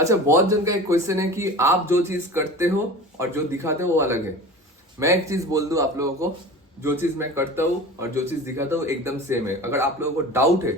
अच्छा, बहुत जन का एक क्वेश्चन है कि आप जो चीज करते हो और जो दिखाते हो वो अलग है। मैं एक चीज बोल दूं आप लोगों को, जो चीज मैं करता हूँ और जो चीज दिखाता हूँ एकदम सेम है। अगर आप लोगों को डाउट है,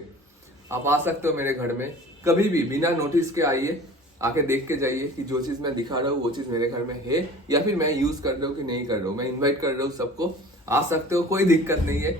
आप आ सकते हो मेरे घर में कभी भी बिना नोटिस के आइए, आके देख के जाइए कि जो चीज मैं दिखा रहा हूँ वो चीज मेरे घर में है या फिर मैं यूज कर रहा हूँ कि नहीं कर रहा हूँ। मैं इन्वाइट कर रहा हूँ सबको, आ सकते हो, कोई दिक्कत नहीं है।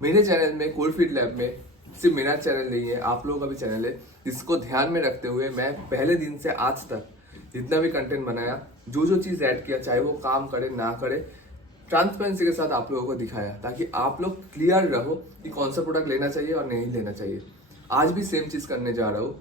मेरे चैनल में कोलफिट लैब में सिर्फ मेरा चैनल नहीं है, आप लोगों का भी चैनल है। इसको ध्यान में रखते हुए मैं पहले दिन से आज तक जितना भी कंटेंट बनाया, जो जो चीज ऐड किया, चाहे वो काम करे ना करे, ट्रांसपेरेंसी के साथ आप लोगों को दिखाया ताकि आप लोग क्लियर रहो कि कौन सा प्रोडक्ट लेना चाहिए और नहीं लेना चाहिए। आज भी सेम चीज करने जा रहा हूँ।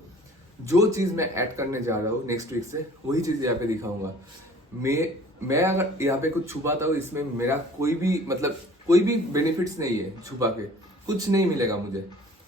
जो चीज मैं ऐड करने जा रहा हूँ नेक्स्ट वीक से, वही चीज यहाँ पे दिखाऊंगा। मैं अगर यहाँ पे कुछ छुपाता हूँ, इसमें मेरा कोई भी बेनिफिट्स नहीं है। छुपा के कुछ नहीं मिलेगा मुझे,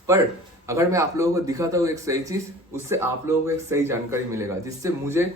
पर अगर मैं आप लोगों को दिखाता हूँ एक सही चीज, उससे आप लोगों को एक सही जानकारी मिलेगा, जिससे मुझे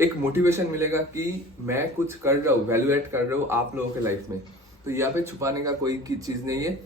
एक मोटिवेशन मिलेगा कि मैं कुछ कर रहा हूँ, वैल्यू एड कर रहा हूँ आप लोगों के लाइफ में। तो यहाँ पे छुपाने का कोई चीज नहीं है।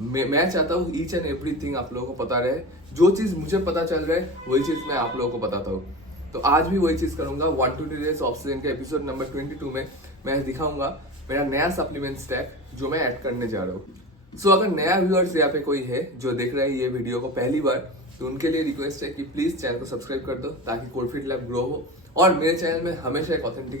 मैं चाहता हूँ ईच एंड एवरीथिंग आप लोगों को पता रहे। जो चीज मुझे पता चल रहा है वही चीज मैं आप लोगों को बताता हूँ। तो आज भी वही चीज करूंगा। 120 डेज ऑफ सीजन के एपिसोड नंबर 22 में मैं दिखाऊंगा मेरा नया सप्लीमेंट स्टैक जो मैं ऐड करने जा रहा हूँ। सो अगर नया व्यूअर्स यहाँ पे कोई है जो देख रहा है ये वीडियो को पहली बार, तो उनके लिए रिक्वेस्ट है कि प्लीज चैनल को सब्सक्राइब कर दो ताकि कोलफिट लैब ग्रो हो। और मेरे चैनल में हमेशा एक ऑथेंटिक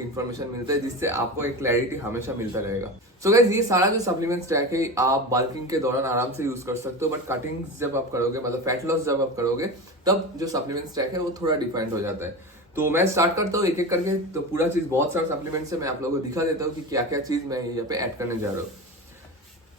इन्फॉर्मेशन मिलता है, जिससे आपको एक क्लैरिटी हमेशा मिलता रहेगा। सो गाइस, ये सारा जो सप्लीमेंट स्टैक है आप बल्किंग के दौरान आराम से यूज कर सकते हो, बट कटिंग जब आप करोगे, मतलब फैट लॉस जब आप करोगे, तब जो सप्लीमेंट स्टैक है वो थोड़ा डिफरेंट हो जाता है। तो मैं स्टार्ट करता हूँ एक एक करके। तो पूरा चीज, बहुत सारे सप्लीमेंट्स है, मैं आप लोगों को दिखा देता हूँ कि क्या क्या चीज मैं यहाँ पे ऐड करने जा रहा हूँ।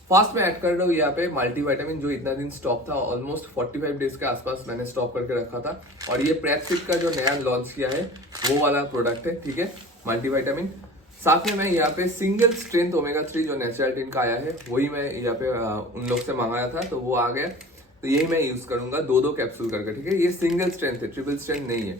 फास्ट में ऐड कर रहा हूँ यहाँ पे मल्टीविटामिन, जो इतना दिन स्टॉप था, ऑलमोस्ट 45 डेज के आसपास मैंने स्टॉप करके रखा था। और ये प्रेपसिक का जो नया लॉन्च किया है वो वाला प्रोडक्ट है, ठीक है, मल्टीविटामिन। साथ में मैं यहाँ पे सिंगल स्ट्रेंथ ओमेगा 3 जो नेचुरल का आया है, वही मैं यहाँ पे उन लोग से मंगाया था, तो वो आ गया। तो यही मैं यूज करूंगा, दो कैप्सूल करके, ठीक है। ये सिंगल स्ट्रेंथ है, ट्रिपल स्ट्रेंथ नहीं है।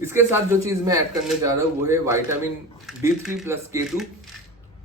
इसके साथ जो चीज मैं ऐड करने जा रहा हूँ वो है विटामिन D3 प्लस K2।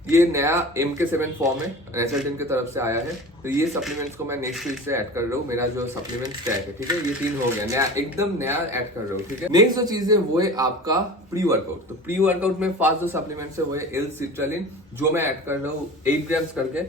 ये नया MK7 फॉर्म है, नेचुरल की तरफ से आया है। तो ये सप्लीमेंट्स को मैं नेक्स्ट वीक से ऐड कर रहा हूँ। मेरा जो सप्लीमेंट स्टैक है, ठीक है, ये 3 हो गया, नया एकदम नया ऐड कर रहा हूँ, ठीक है। नेक्स्ट जो चीज है वो है आपका प्री वर्कआउट। तो प्री वर्कआउट में फास्ट जो सप्लीमेंट्स है वो है L-citrulline, जो मैं ऐड कर रहा हूँ 8 ग्राम्स करके।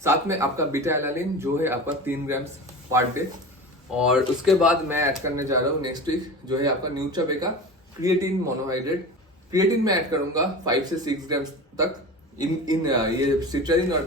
साथ में आपका बीटा एलानिन जो है आपका 3 ग्राम्स पर डे। और उसके बाद मैं ऐड करने जा रहा हूँ नेक्स्ट वीक जो है आपका न्यूट्राबेका क्रिएटिन मोनोहाइड्रेट। क्रिएटिन में ऐड करूंगा 5 से 6 ग्राम्स तक इन ये सिट्रालिन और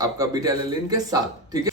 आपका बीटा एलानिन के साथ, ठीक है।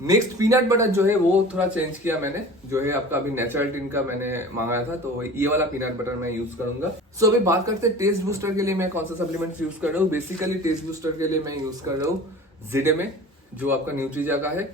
नेक्स्ट पीनट बटर जो है वो थोड़ा चेंज किया मैंने, जो है आपका अभी नेचुरल का मैंने मंगाया था, तो ये वाला पीनट बटर मैं यूज करूंगा। सो अभी बात करते हैं टेस्ट बूस्टर के लिए मैं कौन सा सप्लीमेंट यूज कर रहा हूँ। बेसिकली टेस्ट बूस्टर के लिए मैं यूज कर रहा हूँ ZMA, जो आपका न्यूट्रीजा का है,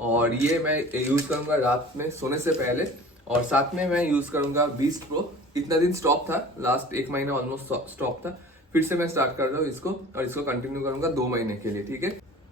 और ये मैं यूज करूंगा रात में सोने से पहले। और साथ में मैं यूज करूंगा बीस्ट प्रो। इतना दिन स्टॉप था, लास्ट 1 महीना ऑलमोस्ट स्टॉप था, फिर से मैं स्टार्ट कर रहा हूँ इसको, और इसको कंटिन्यू करूंगा 2 महीने के लिए, ठीक है।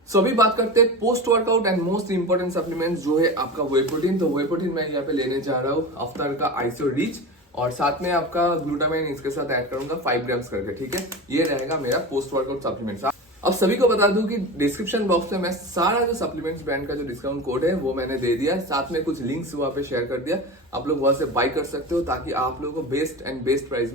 सो अभी बात करते हैं post workout and most important supplement जो है आपका वे प्रोटीन। तो वे प्रोटीन मैं यहाँ पे लेने जा रहा हूँ अफ्तार का आइसो रिच, और साथ में आपका ग्लूटामाइन इसके साथ ऐड करूंगा 5 ग्राम्स करके, ठीक है। ये रहेगा मेरा पोस्ट वर्कआउट सप्लीमेंट। अब सभी को बता दूं कि डिस्क्रिप्शन बॉक्स में मैं सारा जो सप्लीमेंट्स ब्रांड का जो डिस्काउंट कोड है वो मैंने दे दिया, साथ में कुछ लिंक्स वहां पे शेयर कर दिया। आप लोग वहां से बाय कर सकते हो ताकि आप लोगों को बेस्ट प्राइस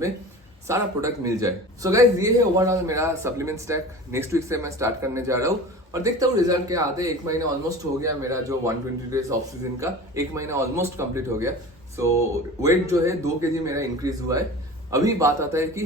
में सारा प्रोडक्ट मिल जाए। सो गाइज, ये है ओवरऑल मेरा सप्लीमेंट स्टैक। नेक्स्ट वीक से मैं स्टार्ट करने जा रहा हूँ और देखता हूँ रिजल्ट क्या आते हैं। 1 महीना ऑलमोस्ट हो गया मेरा जो 120 डेज ऑफ सीजन का, 1 महीना ऑलमोस्ट कंप्लीट हो गया। सो वेट जो है 2 kg मेरा इंक्रीज हुआ है। अभी बात आता है कि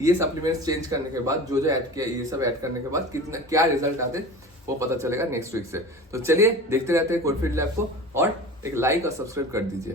ये सप्लीमेंट्स चेंज करने के बाद, जो ऐड किया, ये सब ऐड करने के बाद कितना क्या रिजल्ट आते वो पता चलेगा नेक्स्ट वीक से। तो चलिए देखते रहते हैं कोलफिट लैब को, और एक लाइक और सब्सक्राइब कर दीजिए।